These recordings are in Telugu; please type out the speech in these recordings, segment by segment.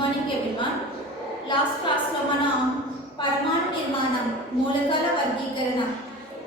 Morning everyone. లాస్ట్ క్లాస్లో మనం పరమాణు నిర్మాణం మూలకాల వర్గీకరణ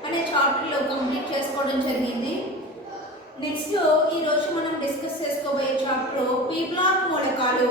అనే చాప్టర్లో కంప్లీట్ చేసుకోవడం జరిగింది. నెక్స్ట్ ఈరోజు మనం డిస్కస్ చేసుకోబోయే చాప్టర్ పీ బ్లాక్ మూలకాలు.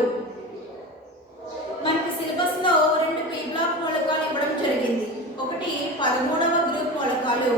మనకి సిలబస్లో 2 పీ బ్లాక్ మూలకాలు ఇవ్వడం జరిగింది. ఒకటి 13వ గ్రూప్ మూలకాలు,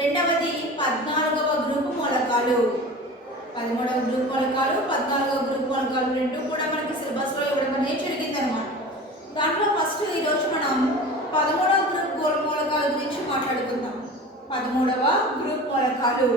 రెండవది 14వ గ్రూప్ మూలకాలు. 13వ గ్రూప్ మూలకాలు, 14వ గ్రూప్ మూలకాలు రెండు కూడా మనకి సిలబస్లో ఇవ్వడం అనేది జరిగిందన్నమాట. దాంట్లో ఫస్ట్ ఈరోజు మనం 13వ గ్రూప్ మూలకాల గురించి మాట్లాడుకుందాం. 13వ గ్రూప్ మూలకాలు.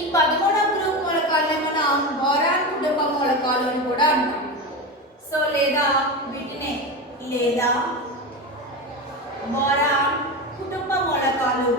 ఈ 13వ గ్రూప్ మూలకాలనే మనం బోరాన్ కుటుంబ మూలకాలు అని కూడా అంటాం. సో లేదా బోరాన్ కుటుంబ మూలకాలు.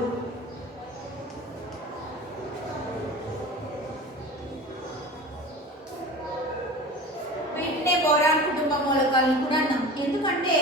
వీటినే బోరాన్ కుటుంబ మూలకాలను కూడా అన్నాం. ఎందుకంటే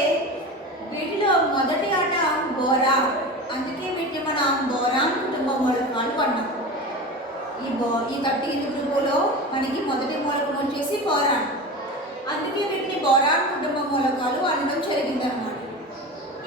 వీటిలో మొదటి ఆట బోరా, అందుకే వీటిని మనం బోరాన్ కుటుంబ మూలకాలు అన్నాం. ఈ 38 గ్రూపులో మనకి మొదటి మూలకం వచ్చేసి బోరాన్, అందుకే వీటిని బోరాన్ కుటుంబ మూలకాలు అనడం జరిగిందన్నమాట.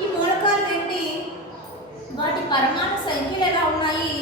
ఈ మూలకాలు ఏంటి, వాటి పరమాణు సంఖ్యలు ఎలా ఉన్నాయి,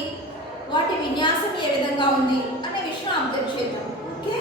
వాటి విన్యాసం ఏ విధంగా ఉంది అనే విషయం అబ్జర్వ్ చేద్దాం. ఓకే,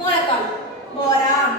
మూలకాలు బోరాన్,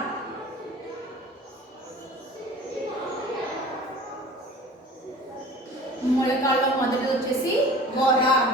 మూలకాల్లో మొదటిది వచ్చేసి boron.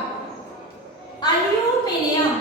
Aluminium,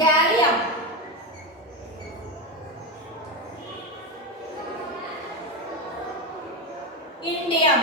gallium, indium,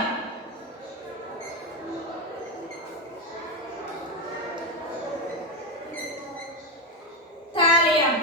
thallium,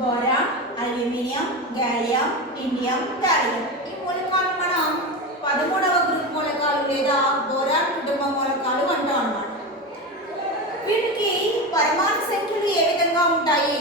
boron, aluminium, gallium, indium, thallium. ఈ మూలకాలు మనం 13వ గ్రూప్ మూలకాలు లేదా బోరాన్ కుటుంబ మూలకాలు అంటాం అన్నమాట. వీటికి పరమాణు సంఖ్యలు ఏ విధంగా ఉంటాయి,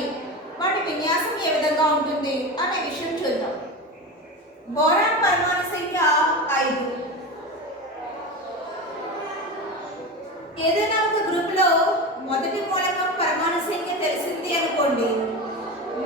వాటి విన్యాసం ఏ విధంగా ఉంటుంది అనే విషయం చూద్దాం. బోరాన్ పరమాణు సంఖ్య 5. ఏదైనా ఒక గ్రూప్లో మొదటి మూలకం పరమాణు సంఖ్య తెలిసింది అనుకోండి,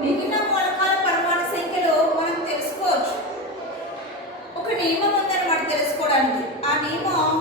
మిగిలిన మూలకాల పరమాణు సంఖ్యలో మనం తెలుసుకోవచ్చు. ఒక నియమం ఉందన్నమాట తెలుసుకోవడానికి. ఆ నియమం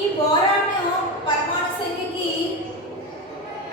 ఈ బోరాన్ పరమాణు సంఖ్యకి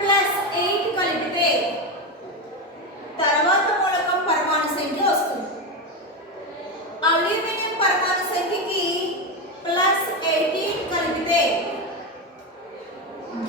+8 కలిపితే తర్వాత మూలకం పరమాణు సంఖ్య వస్తుంది. అల్యూమినియం పరమాణు సంఖ్యకి +18 కలిపితే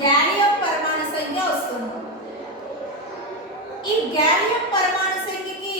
గేలియం పరమాణు సంఖ్య వస్తుంది. ఈ గేలియం పరమాణు సంఖ్యకి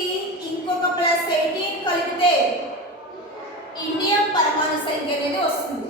ఇంకొక +18 కలిపితే ఇండియం పరమాణు సంఖ్య అనేది వస్తుంది.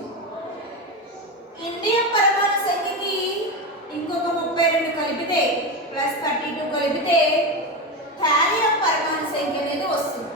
ఇండియం పరమాణు సంఖ్యకి ఇంకొక 32 కలిపితే +32 కలిపితే థాలియం పరమాణు సంఖ్య అనేది వస్తుంది.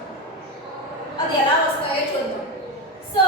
అది ఎలా వస్తాయో చూద్దాం. సో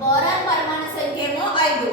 బోరాన్ పరమాణు సంఖ్య ఏమో 5,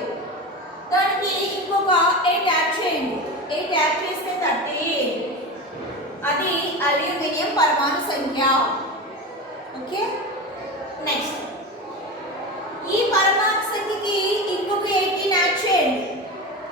దానికి ఇంకొక 8 యాడ్ చేయండి. 8 యాడ్ చేస్తే 30, అది అల్యూమినియం పరమాణు సంఖ్య. ఓకే, నెక్స్ట్ ఈ పరమాణు సంఖ్యకి ఇంకొక 18 యాడ్ చేయండి.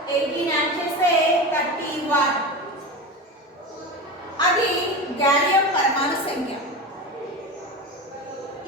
18 యాడ్ చేస్తే 31, అది గేలియం పరమాణు సంఖ్య.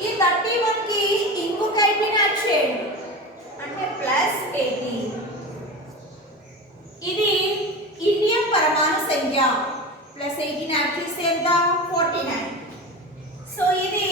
ఈ 31కి ఇంకొక 18 యాడ్ చేయండి, అంటే +18, ఇది ఇండియం పరమాణు సంఖ్య. +18 యాడ్ చేస్తే ఎంత, 49. సో ఇది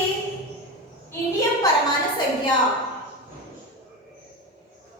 ఇండియం పరమాణు సంఖ్య.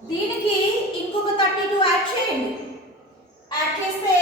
దీనికి ఇంకొక 32 యాడ్ చేయండి. యాడ్ చేస్తే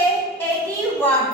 81,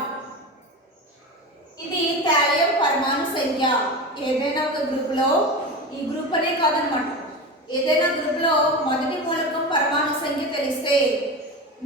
ఇది థాలియం పరమాణు సంఖ్య. ఏదైనా ఒక గ్రూప్లో, ఈ గ్రూప్ అనే కాదనమాట, ఏదైనా గ్రూప్లో మొదటి మూలకం పరమాణు సంఖ్య తెలిస్తే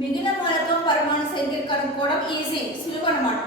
మిగిలిన మూలకం పరమాణు సంఖ్య కనుక్కోవడం ఈజీ, సులువు అన్నమాట.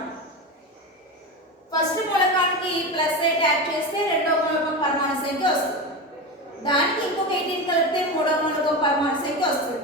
ఫస్ట్ మూలకానికి +8 యాడ్ చేస్తే రెండో మూలకం పరమాణు సంఖ్య వస్తుంది. దానికి ఇంకొక 18 కలిపితే మూడవ మూలకం పరమాణు సంఖ్య వస్తుంది.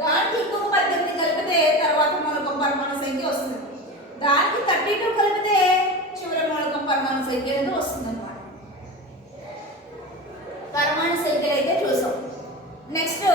దానికి ఇంకొక 18 కలిపితే తర్వాత మూలకం పరమాణు సంఖ్య వస్తుంది. దానికి 32 కలిపితే చివరి మూలకం పరమాణు సంఖ్య అనేది వస్తుంది అన్నమాట. పరమాణు సంఖ్యలు అయితే చూసాం. నెక్స్ట్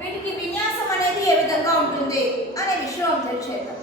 వీటికి విన్యాసం అనేది ఏ విధంగా ఉంటుంది అనే విషయం అబ్జర్వ్ చేద్దాం.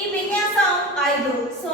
ఈ విన్యాసం 5. So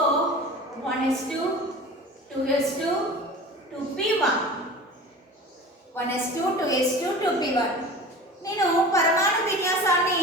1s2 2s2 2p1 1s2 2s2 2p1. నేను పరమాణు విన్యాసాన్ని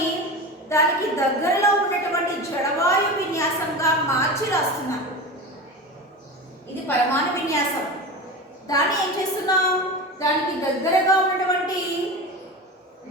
దానికి దగ్గరలో ఉన్నటువంటి జడవాయు విన్యాసంగా మార్చి రాస్తున్నాను. ఇది పరమాణు విన్యాసం. దాన్ని ఏం చేస్తున్నాం, దానికి దగ్గరగా ఉన్నటువంటి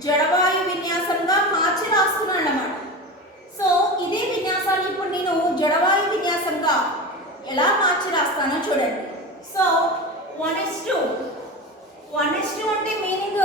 జడవాయు విన్యాసంగా మార్చి రాస్తున్నాను అన్నమాట. సో ఇదే విన్యాసాన్ని ఇప్పుడు నేను జడవాయు విన్యాసంగా ఎలా మార్చి రాస్తానో చూడండి. సో 1s2 అంటే మీనింగ్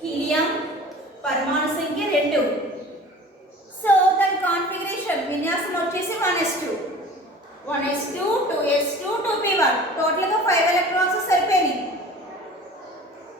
హీలియం పరమాణు సంఖ్య 2. సో దాని కాన్ఫిగరేషన్ విన్యాసం వచ్చేసి 1s2 2s2 2p1 టోటల్గా 5 ఎలక్ట్రాన్స్ సరిపోయినాయి.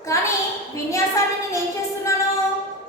కానీ విన్యాసాన్ని నేను ఏం చేస్తున్నాను,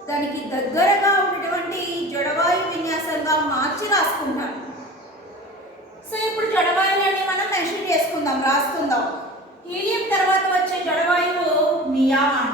దానికి దగ్గరగా ఉన్నటువంటి జడవాయు విన్యాసంగా మార్చి రాసుకుంటాను. సో ఇప్పుడు జడవాయువులని మనం మెన్షన్ చేసుకుందాం, రాసుకుందాం. హీలియం తర్వాత వచ్చే జడవాయువు నియాన్,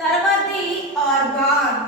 తర్వాతది organ,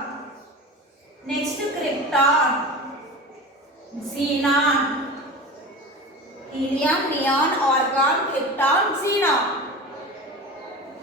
next krypton, xenon. Helium, neon, organ, krypton, xenon.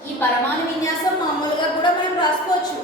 ఈ పరమాణు విన్యాసం మామూలుగా కూడా మనం రాసుకోవచ్చు.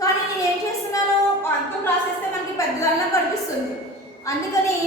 కానీ నేను ఏం చేస్తున్నాను, అంతం రాసేస్తే మనకి పెద్దదానిలా కనిపిస్తుంది. అందుకని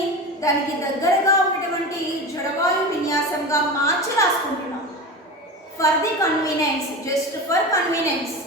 దానికి దగ్గరగా ఉన్నటువంటి జడవాయు విన్యాసంగా మార్చి రాసుకుంటున్నాం. For the convenience, just for convenience,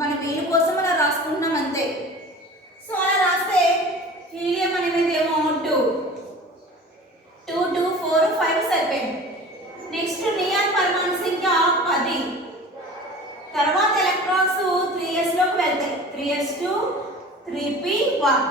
మన వీలు కోసం అలా రాసుకుంటున్నాం అంతే. సో అలా రాస్తే హీలియం అనేది ఏమో 2 2 4 5 సరిపోయింది. నెక్స్ట్ నియాన్ పరమాణు సంఖ్య 10. తర్వాత ఎలక్ట్రాన్స్ 3s లోకి వెళ్తాయి, 3s2 3p1.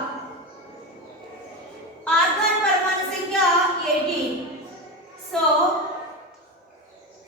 ఆర్గాన్ పరమాణు సంఖ్య 18. So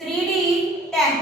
3d 10.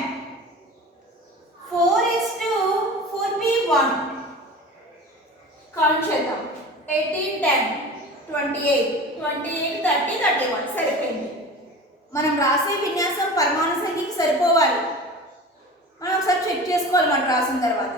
4s2 4p1 count చేద్దాం. 18 10 28 28 30 31 సరిపోయింది. మనం రాసే విన్యాసం పరమాణు సంఖ్యకి సరిపోవాలి. మనం ఒకసారి చెక్ చేసుకోవాలి మనం రాసిన తర్వాత.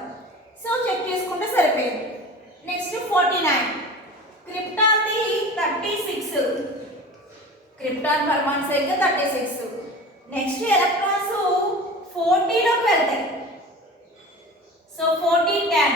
సో చెక్ చేసుకుంటే సరిపోయింది. నెక్స్ట్ 49. క్రిప్టాన్ది 36. క్రిప్టాన్ పరమాణు సంఖ్య 36. నెక్స్ట్ ఎలక్ట్రాన్స్ 40లోకి వెళ్తాయి. So 40 10.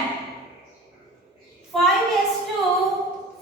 5s2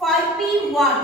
5p1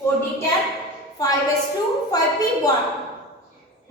40 10 5s2 5p1.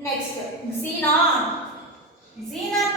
Next xenon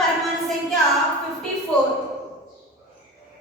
పరమాణు సంఖ్య 54.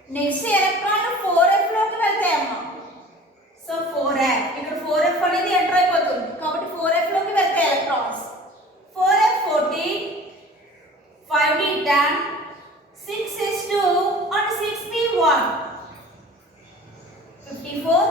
నెక్స్ట్ ఎలక్ట్రాన్ 4f లోకి వెళ్తాయమ్మా. సో 4f, ఇక్కడ 4f అనేది ఎంటర్ అయిపోతుంది కాబట్టి 4f లోకి వెళ్తాయి electrons. 4f 14, 5d 10, 6s2 and 6p1 54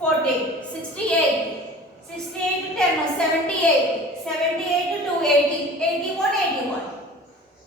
40 68 68 10 78 78 to 80 81 81.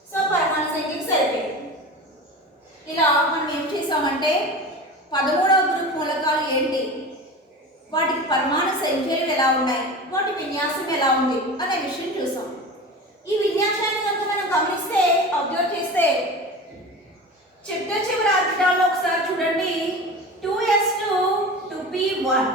So పరమాణు సంఖ్యకి సరిపోయింది. ఇలా మనం ఏం చేసామంటే 13వ గ్రూప్ మూలకాలు ఏంటి, వాటికి పరమాణు సంఖ్యలు ఎలా ఉన్నాయి, వాటి విన్యాసం ఎలా ఉంది అనే విషయం చూసాం. ఈ విన్యాసాన్ని కనుక మనం గమనిస్తే, అబ్జర్వ్ చేస్తే చిట్ట చివరి ఆర్బిటాల్లో ఒకసారి చూడండి. 2s2 2p1,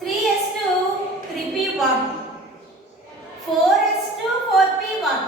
3s2 3p1, 4s2 4p1,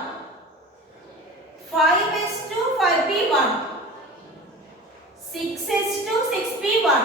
5s2 5p1, 6s2 6p1.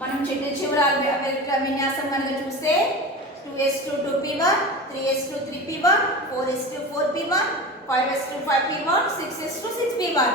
మనం చివరి విన్యాసం కనుక చూస్తే 2s2 2p1, 3s2 3p1, 4s2 4p1, 5s2 5p1, 6s2 6p1.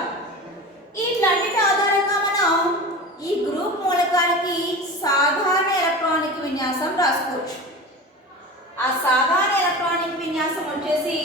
ఇట్లన్నిటి ఆధారంగా మనం ఈ గ్రూప్ మూలకానికి సాధారణ ఎలక్ట్రానిక్ విన్యాసం రాసుకోవచ్చు. ఆ సాధారణ ఎలక్ట్రానిక్ విన్యాసం వచ్చేసి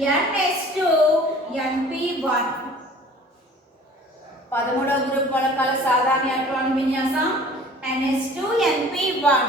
ns2 np1. 13వ గ్రూప్ మూలకాల సాధారణ ఎలక్ట్రానిక్ విన్యాసం ns2 np1.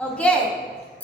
ఓకే,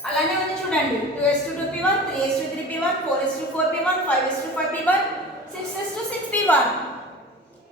అలానే ఉంది చూడండి. 2s2 2p1, 3s2 3p1, 4s2 4p1, 5s2 5p1, 6s2 6p1.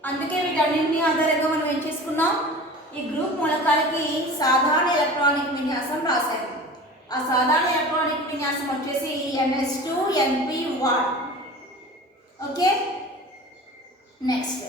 అందుకే వీటన్నింటినీ ఆధారంగా మనం ఏం చేసుకున్నాం, ఈ గ్రూప్ మూలకాలకి సాధారణ ఎలక్ట్రానిక్ విన్యాసం రాశారు. ఆ సాధారణ ఎలక్ట్రానిక్ విన్యాసం వచ్చేసి ns2np1. ఓకే, నెక్స్ట్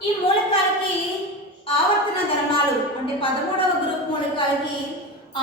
ఈ మూలకాలకి ఆవర్తన ధర్మాలు అంటే 13వ గ్రూప్ మూలకాలకి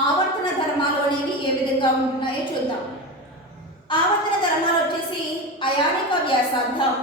ఆవర్తన ధర్మాలు అనేవి ఏ విధంగా ఉంటున్నాయో చూద్దాం. ఆవర్తన ధర్మాలు వచ్చేసి అయానిక వ్యాసార్థం.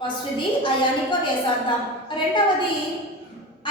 ఫస్ట్ది అయానిక వ్యాసార్థం, రెండవది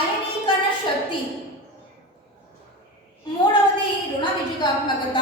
అయనీకరణ శక్తి, మూడవది రుణ విద్యుదాత్మకత,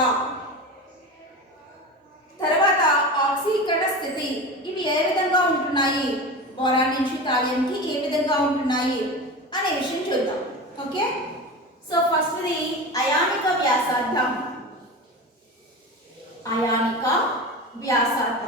తర్వాత ఆక్సీకరణ స్థితి. ఇవి ఏ విధంగా ఉంటున్నాయి, బోరాన్ నుంచి థాలియంకి ఏ విధంగా ఉంటున్నాయి అనే విషయం చూద్దాం. ఓకే, సో ఫస్ట్ది అయానిక వ్యాసార్థం. అయానిక వ్యాసార్థం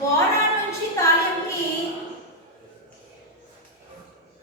బోరాన్ నుంచి థాలియంకి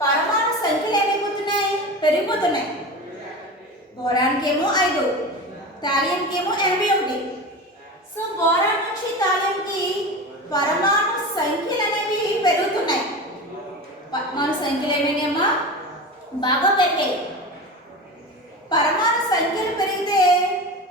పరమాణు సంఖ్యలు ఏమైపోతున్నాయి, పెరిగిపోతున్నాయి. బోరాన్కి ఏమో 5, థాలియంకి ఏమో 81. సో బోరాన్ నుంచి థాలియంకి పరమాణు సంఖ్యలు అనేవి పెరుగుతున్నాయి. పరమాణు సంఖ్యలు ఏమైనాయమ్మా, బాగా పెరిగాయి. పరమాణు సంఖ్యలు పెరిగితే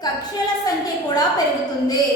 కక్షల సంఖ్య కూడా పెరుగుతుంది.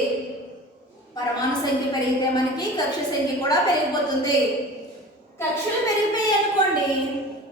పరమాణు సంఖ్య పెరిగితే మనకి కక్ష సంఖ్య కూడా పెరిగిపోతుంది. కక్షలు పెరిగిపోయాయి అనుకోండి,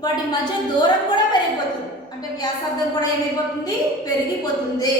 వాటి మధ్య దూరం కూడా పెరిగిపోతుంది. అంటే వ్యాసార్థం కూడా ఏమైపోతుంది, పెరిగిపోతుంది.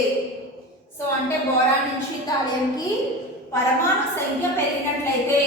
సో అంటే బోరాన్ నుంచి థాలియంకి పరమాణు సంఖ్య పెరిగినట్లయితే,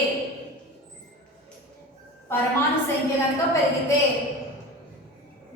పరమాణు సంఖ్య కనుక పెరిగితే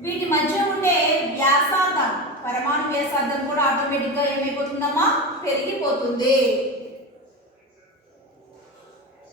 వీటి మధ్య ఉండే వ్యాసార్థం, పరమాణు వ్యాసార్థం కూడా ఆటోమేటిక్గా ఏమైపోతుందమ్మా, పెరిగిపోతుంది.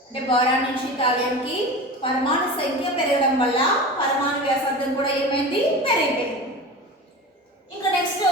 అంటే బోరాన్ నుంచి థాలియంకి పరమాణు సంఖ్య పెరగడం వల్ల పరమాణు వ్యాసార్థం కూడా ఏమైంది, పెరిగిపోయింది. ఇంకా నెక్స్ట్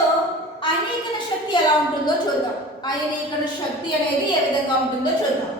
అయనీకరణ శక్తి ఎలా ఉంటుందో చూద్దాం. అయనీకరణ శక్తి అనేది ఏ విధంగా ఉంటుందో చూద్దాం.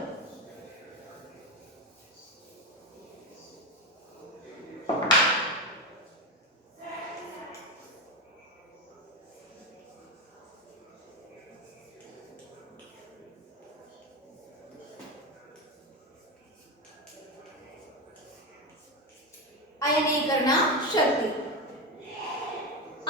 అయనీకరణ శక్తి.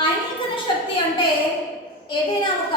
అయనీకరణ శక్తి అంటే ఏదైనా ఒక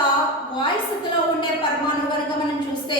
వాయు స్థితిలో ఉండే పరమాణువు కనుక మనం చూస్తే,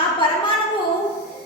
ఆ పరమాణువు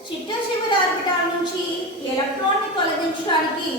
చిట్ట చివరి ఆర్బిటాల్ నుంచి ఎలక్ట్రాన్ని తొలగించడానికి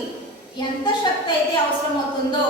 ఎంత శక్తి అయితే అవసరం అవుతుందో,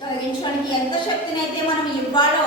తొలగించడానికి ఎంత శక్తిని అయితే మనం ఇవ్వాలో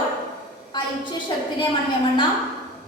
ఆ ఇచ్చే శక్తినే మనం ఏమన్నా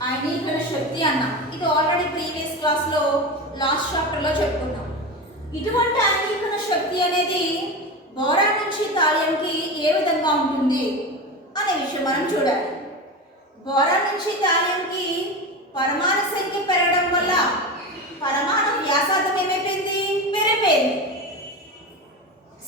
అయనీకరణ శక్తి అన్నాం. ఇది ఆల్రెడీ ప్రీవియస్ క్లాస్లో లాస్ట్ చాప్టర్లో చెప్పుకున్నాం. ఇటువంటి అయనీకరణ శక్తి అనేది బోరాన్ నుంచి థాలియంకి ఏ విధంగా ఉంటుంది అనే విషయం మనం చూడాలి. బోరాన్ నుంచి థాలియంకి పరమాణు సంఖ్య పెరగడం వల్ల పరమాణు వ్యాసార్థం ఏమైపోయింది, పెరిగిపోయింది.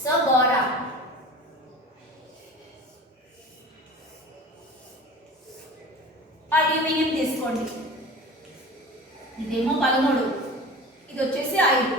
సో బోరాన్ అల్యూమినియం తీసుకోండి, ఇదేమో 13, ఇది వచ్చేసి 5.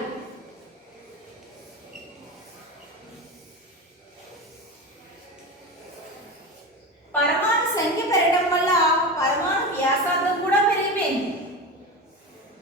పరమాణు సంఖ్య పెరగడం వల్ల పరమాణు వ్యాసార్థం కూడా పెరిగిపోయింది.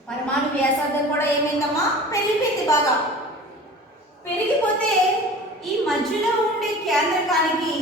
పరమాణు వ్యాసార్థం కూడా ఏమైందమ్మా, పెరిగిపోయింది. బాగా పెరిగిపోతే ఈ మధ్యలో ఉండే కేంద్రకానికి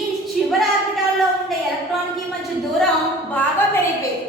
ఈ చివరి ఆర్బిటాల్లో ఉండే ఎలక్ట్రాన్కి మధ్య దూరం బాగా పెరిగిపోయింది.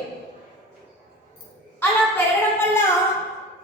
అలా పెరగడం వల్ల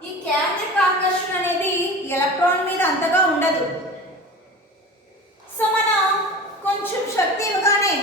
ఈ కేంద్రక ఆకర్షణ అనేది ఎలక్ట్రాన్ మీద అంతగా ఉండదు. సో మనం కొంచెం శక్తి ఇవ్వగానే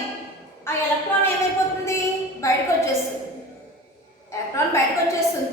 ఆ ఎలక్ట్రాన్ ఏమైపోతుంది, బయటకు వచ్చేస్తుంది. ఎలక్ట్రాన్ బయటకు వచ్చేస్తుంది.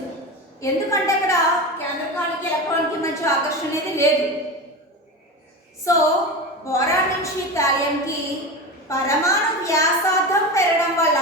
ఎందుకంటే అక్కడ కేంద్రకానికి ఎలక్ట్రాన్కి మధ్య ఆకర్షణ అనేది లేదు. సో బోరాన్ నుంచి థాలియంకి పరమాణు వ్యాసార్థం పెరగడం వల్ల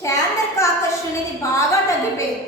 కేంద్రక ఆకర్షణ అనేది బాగా తగ్గిపోయింది.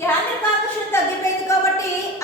కేంద్రక ఆకర్షణ తగ్గిపోయింది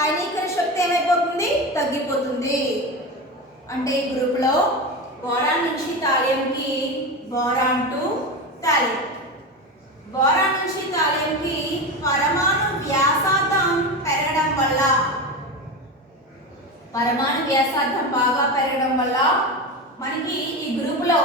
అయనీకరణ శక్తి ఏమైపోతుంది, తగ్గిపోతుంది. అంటే ఈ గ్రూప్లో బోరాన్ నుంచి థాలియంకి బోరాన్ టు థాలియం, బోరాన్ నుంచి థాలియంకి పరమాణు వ్యాసార్థం పెరగడం వల్ల, పరమాణు వ్యాసార్థం బాగా పెరగడం వల్ల మనకి ఈ గ్రూపులో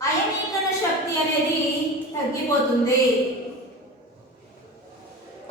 అయనీకరణ శక్తి అనేది తగ్గిపోతుంది.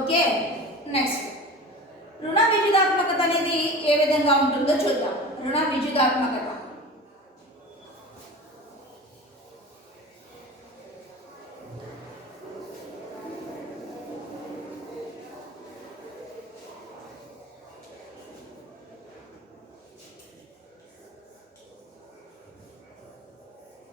ఓకే, నెక్స్ట్ రుణ విద్యుదాత్మకత అనేది ఏ విధంగా ఉంటుందో చూద్దాం. రుణ విద్యుదాత్మకత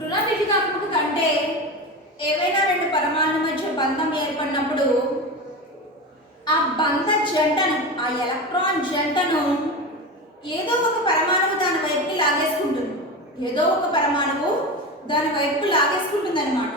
రుణ విద్యుదాత్మకత అంటే ఏవైనా రెండు పరమాణుల మధ్య బంధం ఏర్పడినప్పుడు ఆ బంధ జంటను, ఆ ఎలక్ట్రాన్ జంటను ఏదో ఒక పరమాణువు దాని వైపుకి లాగేసుకుంటుంది, ఏదో ఒక పరమాణువు దాని వైపుకి లాగేసుకుంటుంది అనమాట.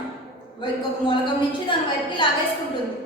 ఇంకొక మూలకం నుంచి దాని వైపుకి లాగేసుకుంటుంది.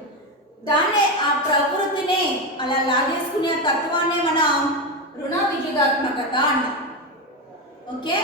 దాన్నే ఆ ప్రవృత్తినే, అలా లాగేసుకునే తత్వాన్నే మనం రుణ విద్యుదాత్మకత అంటాం. ఓకే,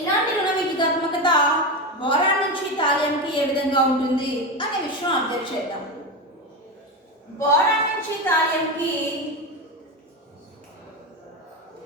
ఇలాంటి రుణ విద్యుదాత్మకత బోరాన్ నుంచి థాలియంకి ఏ విధంగా ఉంటుంది అనే విషయం అబ్జర్వ్ చేద్దాం. బోరాన్ నుంచి థాలియంకి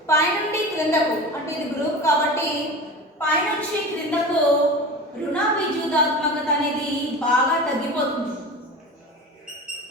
పైనుండి క్రిందకు, అంటే ఇది గ్రూప్ కాబట్టి పైనుంచి క్రిందకు రుణ విద్యుదాత్మకత అనేది బాగా తగ్గిపోతుంది.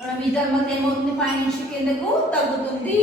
రుణ విద్యుదాత్మకత ఏమవుతుంది, పైనుంచి క్రిందకు తగ్గుతుంది.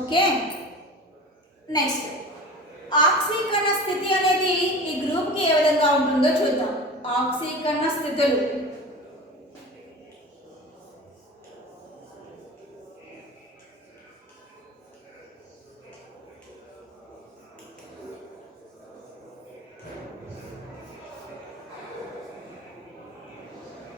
ఓకే, నెక్స్ట్ ఆక్సీకరణ స్థితి అనేది ఈ గ్రూప్కి ఏ విధంగా ఉంటుందో చూద్దాం. ఆక్సీకరణ స్థితులు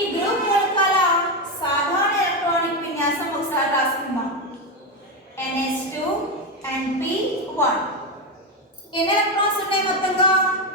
ఈ గ్రూప్ మూలకాల సాధారణ ఎలక్ట్రానిక్ విన్యాసం ఒకసారి రాసుకుందాం. NH2 NP1. ఎన్ని ఎలక్ట్రాన్స్ ఉన్నాయి, మొత్తంగా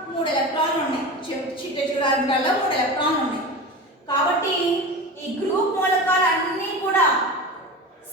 3 ఎలక్ట్రాన్లు ఉన్నాయి. చిట్ట చివరి ఆర్బిటాల్లో 3 ఎలక్ట్రాన్లు ఉన్నాయి. కాబట్టి ఈ గ్రూప్ మూలకాలు అన్నీ కూడా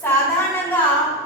సాధారణంగా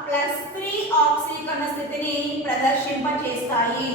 +3 ఆక్సీకరణ స్థితిని ప్రదర్శింపచేస్తాయి.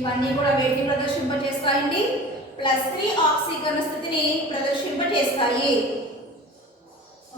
ఇవన్నీ కూడా వేటిని ప్రదర్శింపచేస్తాయండి, +3 ఆక్సీకరణ స్థితిని ప్రదర్శింపచేస్తాయి.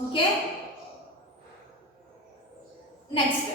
ఓకే, నెక్స్ట్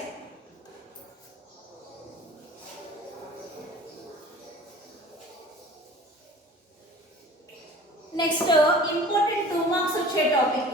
ఇంపార్టెంట్ 2 మార్క్స్ వచ్చే టాపిక్.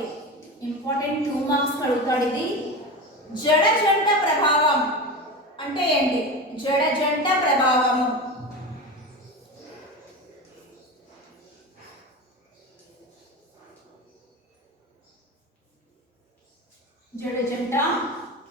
ఇంపార్టెంట్ 2 మార్క్స్ అడుగుతాడు. ఇది జడ జంట ప్రభావం అంటే ఏంటి, జడ జంట ప్రభావము. జడ జంట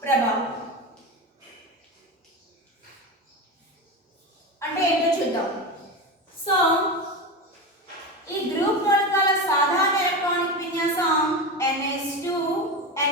ప్రభావం అంటే ఏంటో చూద్దాం. సో ఈ గ్రూప్ మూలకాల సాధారణ ఎలక్ట్రానిక్ విన్యాసం NH2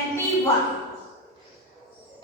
NP1.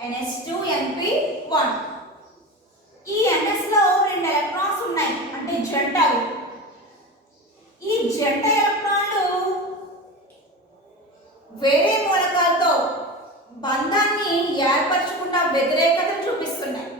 NH2 NP1. ఈ NS లో 2 ఎలక్ట్రాన్స్ ఉన్నాయి, అంటే జంటలు. ఈ జంట ఎలక్ట్రాన్లు వేరే మూలకాలతో బంధాన్ని ఏర్పరచకుండా వ్యతిరేకతను చూపిస్తున్నాయి.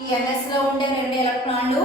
ఈ NS లో ఉండే 2 ఎలక్ట్రాన్లు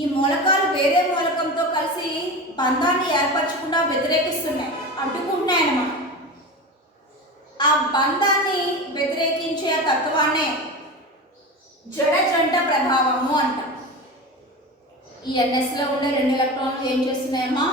ఈ మూలకాలు వేరే మూలకంతో కలిసి బంధాన్ని ఏర్పరచకుండా వ్యతిరేకిస్తున్నాయి, అడ్డుకుంటున్నాయి అన్నమాట. ఆ బంధాన్ని వ్యతిరేకించే తత్వాన్నే జడ జంట ప్రభావము అంటాం. ఈ NS లో ఉండే 2 ఎలక్ట్రాన్లు ఏం చేస్తున్నాయమ్మా,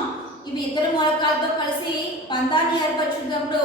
ఇవి ఇతర మూలకాలతో కలిసి బంధాన్ని ఏర్పరచుకున్నప్పుడు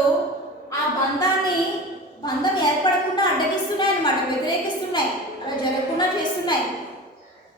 ఆ బంధం ఏర్పడకుండా అడ్డగిస్తున్నాయి అన్నమాట, వ్యతిరేకిస్తున్నాయి, అలా జరగకుండా చేస్తున్నాయి.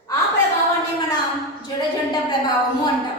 ఆ ప్రభావాన్ని మనం జడ జంట ప్రభావము అంటాం.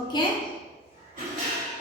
ఓకే,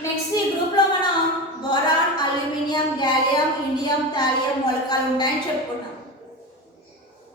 నెక్స్ట్ ఈ గ్రూప్లో మనం boron, aluminium, gallium, indium, thallium మూలకాలు ఉంటాయని చెప్పుకున్నాం.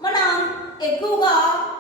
మనం ఎక్కువగా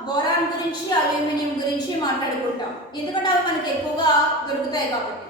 బోరాన్ గురించి అల్యూమినియం గురించి మాట్లాడుకుంటాం, ఎందుకంటే అవి మనకి ఎక్కువగా దొరుకుతాయి కాబట్టి.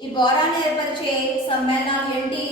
ఈ బోరాన్ని ఏర్పరిచే సమ్మేళనాలు ఏంటి,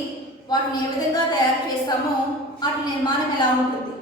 వాటిని ఏ విధంగా తయారు చేస్తామో వాటి నిర్మాణం ఎలా ఉంటుంది,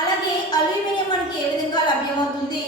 అలాగే అల్యూమినియం మనకి ఏ విధంగా లభ్యమవుతుంది,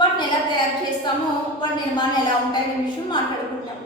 వాటిని ఎలా తయారు చేస్తామో వాటి నిర్మాణం ఎలా ఉంటాయనే విషయం మాట్లాడుకుంటాం.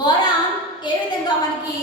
బోరాన్ ఏ విధంగా మనకి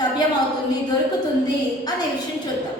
లభ్యమవుతుంది, దొరుకుతుంది అనే విషయం చూద్దాం.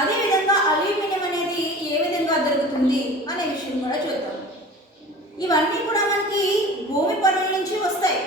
అదేవిధంగా అల్యూమినియం అనేది ఏ విధంగా దొరుకుతుంది అనే విషయం కూడా చూద్దాం. ఇవన్నీ కూడా మనకి భూమి పనుల నుంచి వస్తాయి.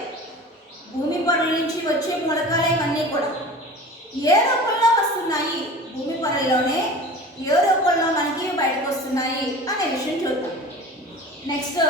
భూమి పనుల నుంచి వచ్చే మూలకాలే ఇవన్నీ కూడా. ఏ రూపంలో వస్తున్నాయి, భూమి పనుల్లోనే ఏ రూపంలో మనకి బయటకు వస్తున్నాయి అనే విషయం చూద్దాం. నెక్స్ట్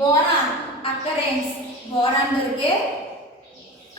బోరాన్ అక్కరెన్స్, బోరాన్ దొరికే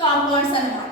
కాంపౌండ్స్ అన్నమాట.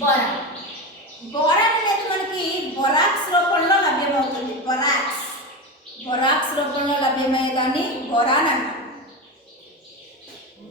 బోరాన్ బోరాన్ అనేది మనకి బొరాక్స్ రూపంలో లభ్యమవుతుంది. బొరాక్స్ రూపంలో లభ్యమయ్యేదాన్ని బోరాన్ అంటాం.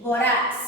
బొరాక్స్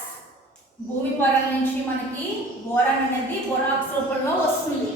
భూమి పొరల నుంచి మనకి బోరాన్ అనేది బొరాక్స్ రూపంలో వస్తుంది.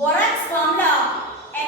Borax formula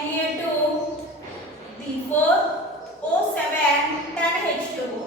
Na2B4O710H2O.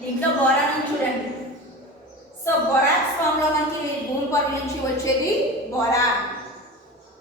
దీంట్లో బోరాన్ చూడండి. సో బొరాక్స్ ఫామ్లో మనకి భూమి పొరల నుంచి వచ్చేది బోరాన్.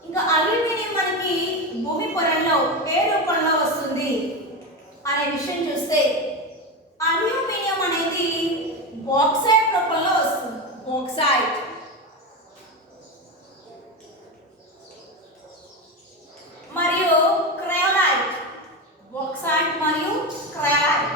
ఇంకా అల్యూమినియం మనకి భూమి పొరల్లో ఏ రూపంలో వస్తుంది అనే విషయం చూస్తే అల్యూమినియం అనేది బాక్సైట్ రూపంలో వస్తుంది. బాక్సైట్ మరియు క్రయోలైట్, బాక్సైట్ మరియు క్రయోలైట్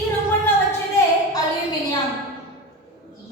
ఈ రూపంలో వచ్చేదే aluminium.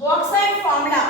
Bauxite formula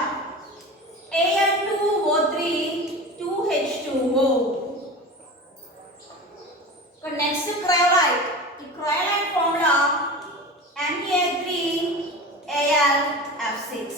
Al2O3 2H2O. Next cryolite, ఈ క్రయోలైట్ ఫార్ములా Na3Al(F6).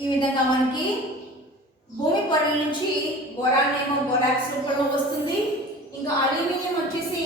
ఈ విధంగా మనకి భూమి పొరల నుంచి బోరాన్ ఏమో బొరాక్స్ రూపంలో వస్తుంది. ఇంకా అల్యూమినియం వచ్చేసి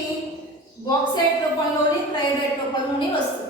బాక్సైట్ రూపంలోని క్రయోలైట్ రూపంలోని వస్తుంది.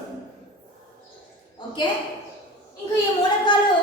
ఓకే, ఇంకా ఈ మూలకాలు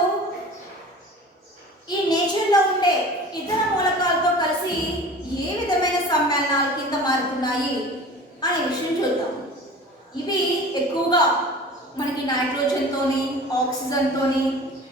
ఈ నేచర్లో ఉండే ఇతర మూలకాలతో కలిసి ఏ విధమైన సమ్మేళనాల కింద మారుతున్నాయి అనే విషయం చూద్దాం. ఇవి ఎక్కువగా మనకి నైట్రోజన్తోని, ఆక్సిజన్తోని,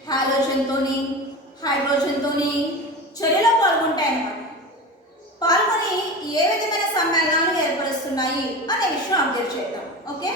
హాలోజన్తోని, హైడ్రోజన్తోని చర్యలో పాల్గొంటాయి అన్నమాట. పాల్గొని ఏ విధమైన సమ్మేళనాలు ఏర్పరుస్తున్నాయి అనే విషయం అబ్జర్వ్ చేద్దాం. ఓకే,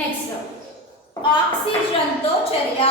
నెక్స్ట్ ఆక్సిజన్తో చర్య.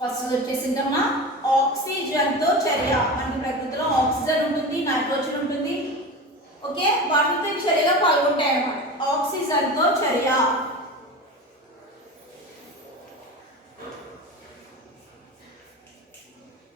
ఫస్ట్ వచ్చేసిందమ్మా ఆక్సిజన్తో చర్య. మనకి ప్రకృతిలో ఆక్సిజన్ ఉంటుంది, నైట్రోజన్ ఉంటుంది. ఓకే, వాటితో చర్యలో పాల్గొంటాయి అన్నమాట. ఆక్సిజన్తో చర్య.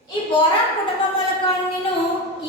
ఈ బోరాన్ కుటుంబ మూలకాలను నేను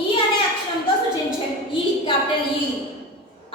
ఈ అనే అక్షరంతో సూచించాను. ఈ క్యాపిటల్ ఈ.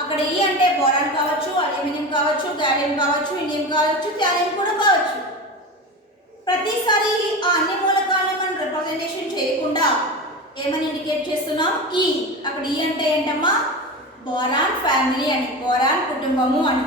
అక్కడ ఈ అంటే బోరాన్ కావచ్చు, అల్యూమినియం కావచ్చు, గాలియం కావచ్చు, ఇండియం కావచ్చు, థియానియం కూడా కావచ్చు. ప్రతిసారి ఆ అన్ని మూలకాలను మనం రిప్రజెంటేషన్ చేయకుండా ఏమని ఇండికేట్ చేస్తున్నాం? ఈ. అక్కడ ఈ అంటే ఏంటమ్మా? బోరాన్ ఫ్యామిలీ అని, బోరాన్ కుటుంబము అని.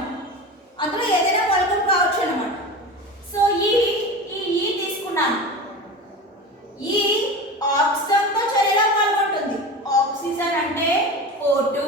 అందులో ఏదైనా మూలకం కావచ్చు అన్నమాట. సో ఈ తీసుకున్నాను. ఈ ఆక్సిజన్తో చర్యలో పాల్గొంటుంది. ఆక్సిజన్ అంటే O2.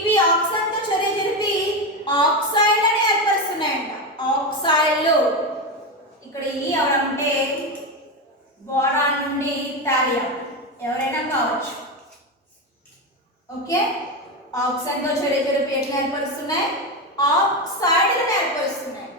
ఇవి ఆక్సిజన్తో చర్య జరిపి ఆక్సైడ్లను ఏర్పరుస్తున్నాయంట. ఆక్సైడ్లు. ఇక్కడ ఈ ఎవరంటే బోరాన్ నుండి థాలియం ఎవరైనా కావచ్చు. ఓకే, ఆక్సిజన్తో చర్య జరిపి ఎట్లా ఏర్పరుస్తున్నాయి? ఆక్సైడ్లను ఏర్పరుస్తున్నాయి.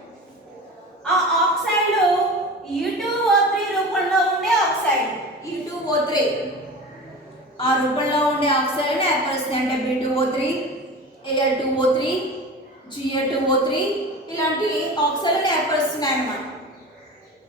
ఆ ఆక్సైడ్లు U2O3 రూపంలో ఉండే ఆక్సైడ్. U2O3 ఆ రూపంలో ఉండే ఆక్సైడ్లను ఏర్పరుస్తాయి. అంటే B2O3, Al2O3, Ga2O3 ఇలాంటి ఆక్సైడ్లను ఏర్పరుస్తున్నాయి అన్నమాట.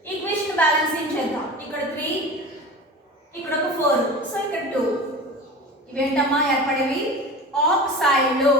ఈక్వేషన్ బ్యాలెన్సింగ్ చేద్దాం. ఇక్కడ 3, ఇక్కడ ఒక 4, సో ఇక్కడ 2. ఇవేంటమ్మా ఏర్పడేవి? ఆక్సైడ్లు.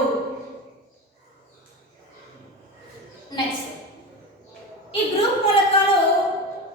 నెక్స్ట్ ఈ గ్రూప్ మూలకాలు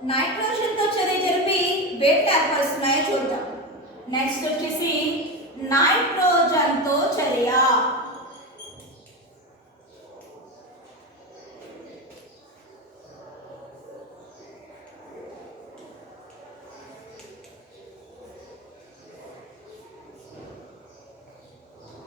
నైట్రోజన్తో చర్య జరిపి వేటిని ఏర్పరుస్తున్నాయో చూద్దాం. నెక్స్ట్ వచ్చేసి నైట్రోజన్తో చర్య.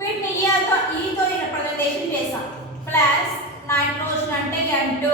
వీటిని ఈతో రిప్రజెంటేషన్ చేసాం. ప్లస్ నైట్రోజన్ అంటే N2.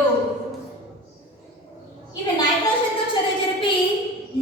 ఇవి నైట్రోజన్తో చర్య జరిపి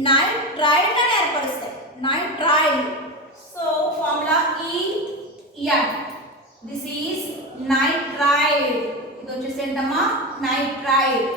నైట్రైడ్ అని ఏర్పరుస్తాయి. Nitride. So formula EN. This is nitride. ఇది వచ్చేసి ఏంటమ్మా? నైట్రైడ్.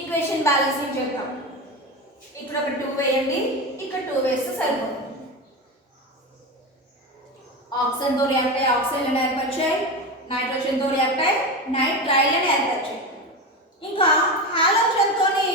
ఈక్వేషన్ బ్యాలెన్సింగ్ చేద్దాం. ఇక్కడ ఒక 2 వేయండి, ఇక్కడ 2 వేస్తే సరిపోతుంది. ఆక్సిజన్ తో రియాక్ట్ అయ్యి ఆక్సిజన్ ఏర్పరిచాయి, నైట్రోజన్ తో రియాక్ట్ అయ్యి నైట్రైడ్ ఏర్పరిచాయి. ఇంకా హాలోజన్ తోని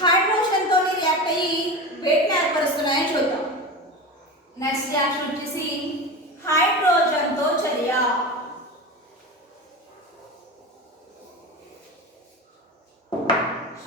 హైడ్రోజన్ తోని రియాక్ట్ అయ్యి వేటిని ఏర్పరుస్తున్నాయో చూద్దాం. నెక్స్ట్ రియాక్షన్ వచ్చేసి హైడ్రోజన్ తో చర్య.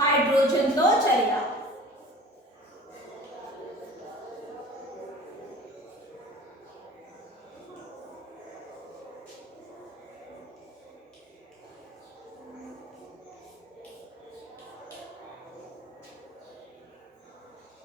హైడ్రోజన్ తో చర్య.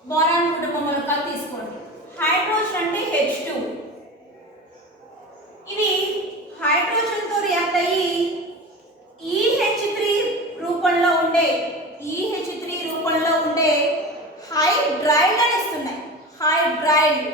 బోరాన్ కుటుంబ మూలకాలు తీసుకోండి. హైడ్రోజన్ అంటే H2. ఇవి హైడ్రోజన్ తో రియాక్ట్ అయ్యి EH3 రూపంలో ఉండే హైడ్రైడ్ అని ఇస్తున్నాయి. హైడ్రైడ్.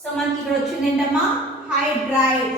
సో మనకి ఇక్కడ వచ్చింది ఏంటమ్మా? హైడ్రైడ్.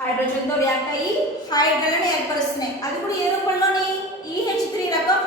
హైడ్రోజన్ తో రియాక్ట్ అయ్యి హైడ్రైడ్ అని ఏర్పరుస్తున్నాయి. అది కూడా ఏ రూపంలోని? EH3 రకం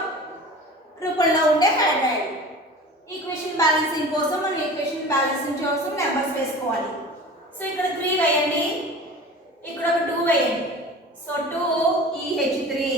రూపంలో ఉండే హైడ్రైడ్. ఈక్వేషన్ బ్యాలెన్సింగ్ కోసం మనం ఈక్వేషన్ బ్యాలెన్సింగ్ కోసం నెంబర్స్ వేసుకోవాలి. సో ఇక్కడ 3 వేయండి, ఇక్కడ ఒక 2 వేయండి. So 2 EH3.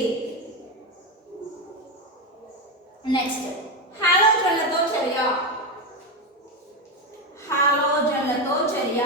నెక్స్ట్ హాలోజన్లతో చర్య. హాలోజన్లతో చర్య.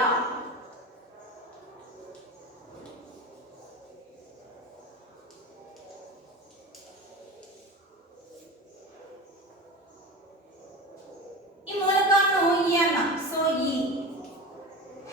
ఈ మూలకాలను E అన్నాం. So E.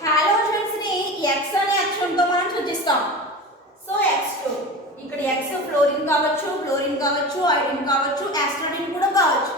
హాలోజన్స్ ని X అనే అక్షరంతో మనం సూచిస్తాం. So X2. ఇక్కడ X ఫ్లోరిన్ కావచ్చు, ఐడిన్ కావచ్చు, ఆస్ట్రాడిన్ కూడా కావచ్చు.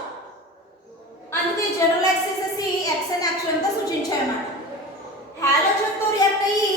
అందుకే జనరలైజ్ చేసేసి X అనే అక్షరంతో సూచించారన్నమాట. హాలోజన్ తో రియాక్ట్ అయ్యి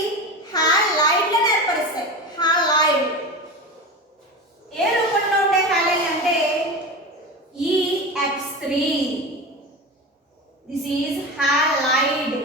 హాలైడ్లను ఏర్పరుస్తాయి. హాలైడ్. ఏ రూపంలో ఉండే హాలైడ్ అంటే EX3. This is halide.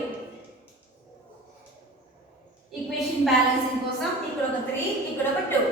Equation balancing కోసం ఇక్కడ ఒక 3, ఇక్కడ ఒక 2.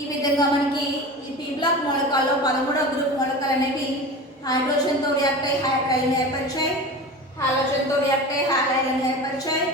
ఈ విధంగా మనకి ఈ P బ్లాక్ మూలకాల్లో 13వ గ్రూప్ మూలకాలు అనేవి హైడ్రోజన్ తో రియాక్ట్ అయ్యి హైడ్రైడ్ ఏర్పరిచాయి, హాలోజన్ తో రియాక్ట్ అయ్యి హాలైడ్ ఏర్పరిచాయి,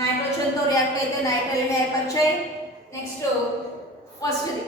నైట్రోజన్ తో రియాక్ట్ అయితే నైట్రైడ్ ఏర్పరిచాయి. నెక్స్ట్ ఫస్ట్ది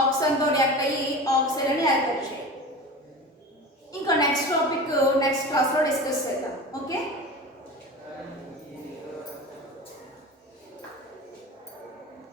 ఆక్సిజన్ తో రియాక్ట్ అయ్యి ఆక్సైడ్ ఏర్పరిచాయి. ఇంకా నెక్స్ట్ టాపిక్ నెక్స్ట్ క్లాస్లో డిస్కస్ చేద్దాం. ఓకే.